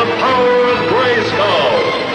the power of Grayskull.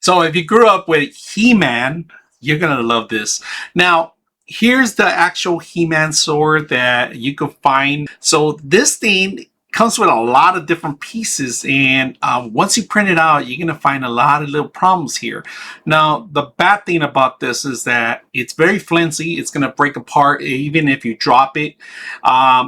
So if you grew up with He-Man, you're going to love this. Now, here's the actual He-Man sword that you can find. So this thing comes with a lot of different pieces, and once you print it out, you're going to find a lot of little problems here. Now, the bad thing about this is that it's very flimsy. It's going to break apart even if you drop it.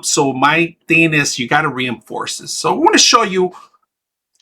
So my thing is you got to reinforce this. So I want to show you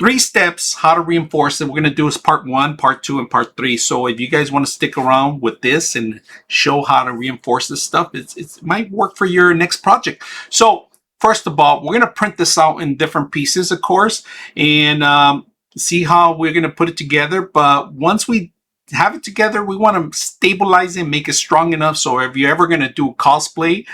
3 steps how to reinforce it. We're going to do is part 1, part 2, and part 3. So if you guys want to stick around with this and show how to reinforce this stuff, it might work for your next project. So first of all, we're going to print this out in different pieces, of course, and see how we're going to put it together. But once we have it together, we want to stabilize it and make it strong enough so if you're ever going to do cosplay,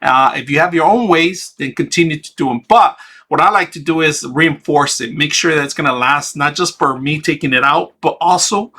if you have your own ways, then continue to do them. But what I like to do is reinforce it, make sure that it's going to last, not just for me taking it out, but also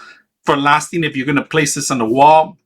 for lasting if you're going to place this on the wall,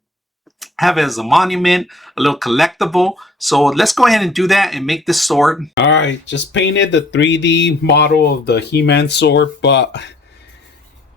have it as a monument, a little collectible. So let's go ahead and do that and make this sword. All right, just painted the 3D model of the He-Man sword, but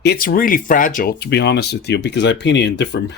it's really fragile, to be honest with you, because I printed in different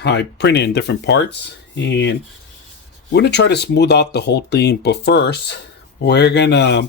parts, and we're going to try to smooth out the whole thing. But first, we're going to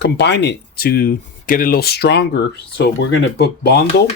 combine it to get it a little stronger. So we're going to put bundle,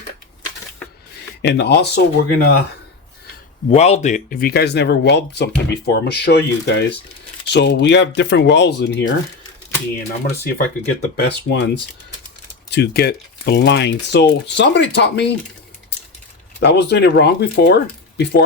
and also we're going to weld it. If you guys never welded something before, I'm going to show you guys. So we have different welds in here, and I'm going to see if I could get the best ones to get the line. So somebody taught me that I was doing it wrong before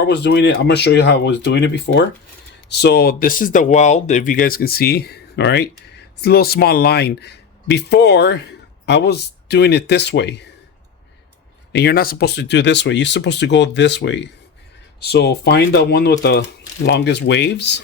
I was doing it. I'm going to show you how I was doing it before. So this is the weld, if you guys can see. All right, it's a little small line. Before, I was doing it this way, and you're not supposed to do it this way. You're supposed to go this way. So find the one with the longest waves,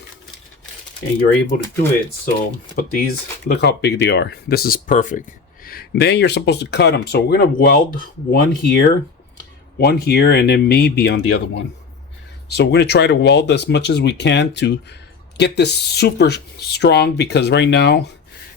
and you're able to do it. So, but these, look how big they are. This is perfect. Then you're supposed to cut them. So we're gonna weld one here, and then maybe on the other one. So we're gonna try to weld as much as we can to get this super strong, because right now,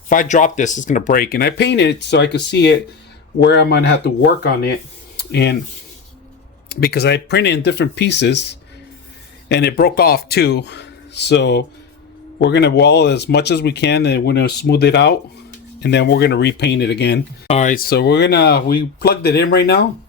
if I drop this, it's gonna break. And I painted it so I could see it where I'm gonna have to work on it, and because I printed in different pieces and it broke off too. So we're gonna weld as much as we can, and we're gonna smooth it out, and then we're gonna repaint it again. All right, so we plugged it in right now.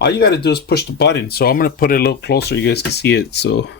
All you gotta do is push the button. So I'm gonna put it a little closer, you guys can see it. So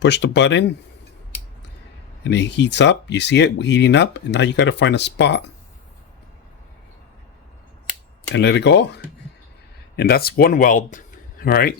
push the button, and it heats up. You see it heating up, and now you got to find a spot and let it go. And that's one weld. All right,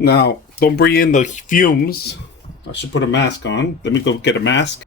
now don't breathe in the fumes. I should put a mask on. Let me go get a mask.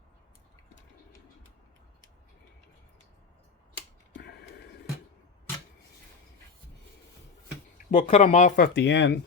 We'll cut them off at the end.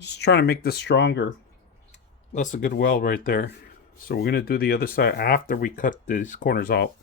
Just trying to make this stronger. That's a good weld right there. So we're going to do the other side after we cut these corners out.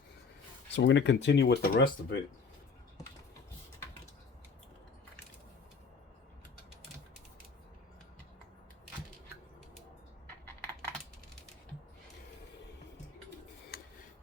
So we're going to continue with the rest of it.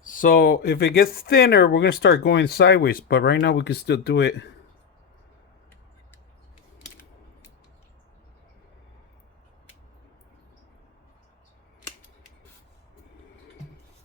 So if it gets thinner, we're going to start going sideways. But right now we can still do it.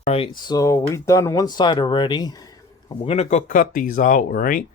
Alright, so we've done one side already. We're gonna go cut these out, right?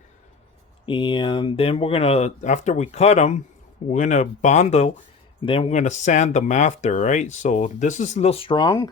And then we're gonna, after we cut them, we're gonna bundle, then we're gonna sand them after, right? So this is a little strong.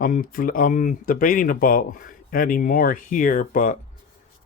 I'm debating about adding more here, but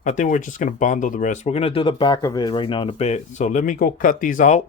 I think we're just gonna bundle the rest. We're gonna do the back of it right now in a bit. So let me go cut these out.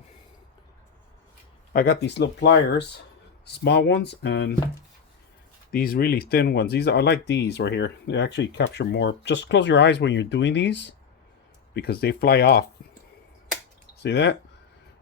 I got these little pliers, small ones, and these really thin ones. I like these right here. They actually capture more. Just close your eyes when you're doing these, because they fly off. See that?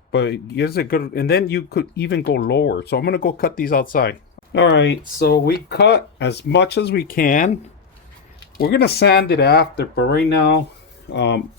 But it gives it good. And then you could even go lower. So I'm gonna go cut these outside. All right, so we cut as much as we can. We're gonna sand it after, but right now,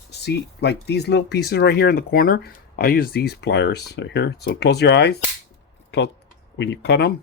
see, like these little pieces right here in the corner, I use these pliers right here. So close your eyes. When you cut them,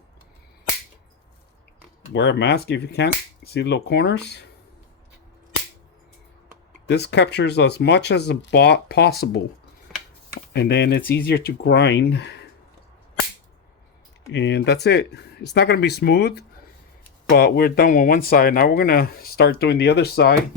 wear a mask if you can't. See the little corners? This captures as much as possible, and then it's easier to grind. And that's it. It's not gonna be smooth, but we're done with one side. Now we're gonna start doing the other side,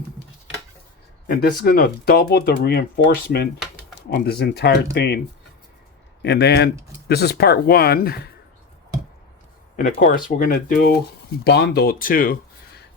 and this is gonna double the reinforcement on this entire thing. And then this is part one, and of course we're gonna do bondo too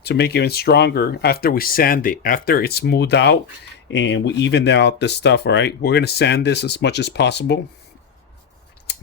to make it even stronger after we sand it, after it's smoothed out and we even out this stuff. All right, we're gonna sand this as much as possible,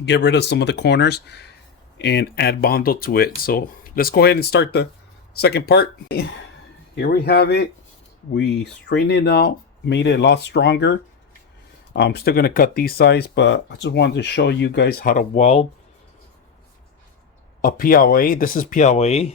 get rid of some of the corners, and add bondo to it. So let's go ahead and start the second part. Here we have it. We straightened it out, made it a lot stronger. I'm still gonna cut these sides, but I just wanted to show you guys how to weld a PLA. This is PLA.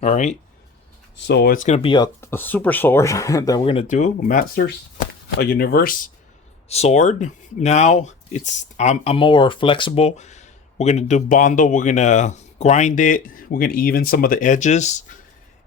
All right, so it's gonna be a super sword that we're gonna do, Masters, a universe sword. Now I'm more flexible. We're gonna do bondo. We're gonna grind it. We're gonna even some of the edges,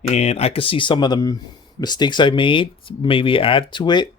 and I can see some of the mistakes I made. Maybe add to it.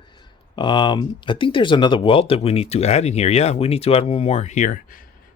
I think there's another weld that we need to add in here. Yeah, we need to add one more here.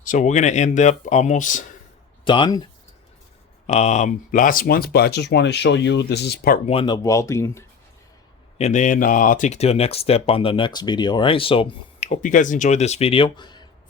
So we're gonna end up almost done. Last ones, but I just want to show you this is part one of welding, and then I'll take it to the next step on the next video. All right, so hope you guys enjoyed this video,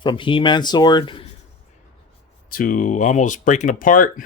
from He-Man sword to almost breaking apart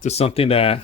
to something that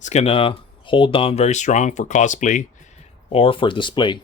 is gonna hold on very strong for cosplay or for display.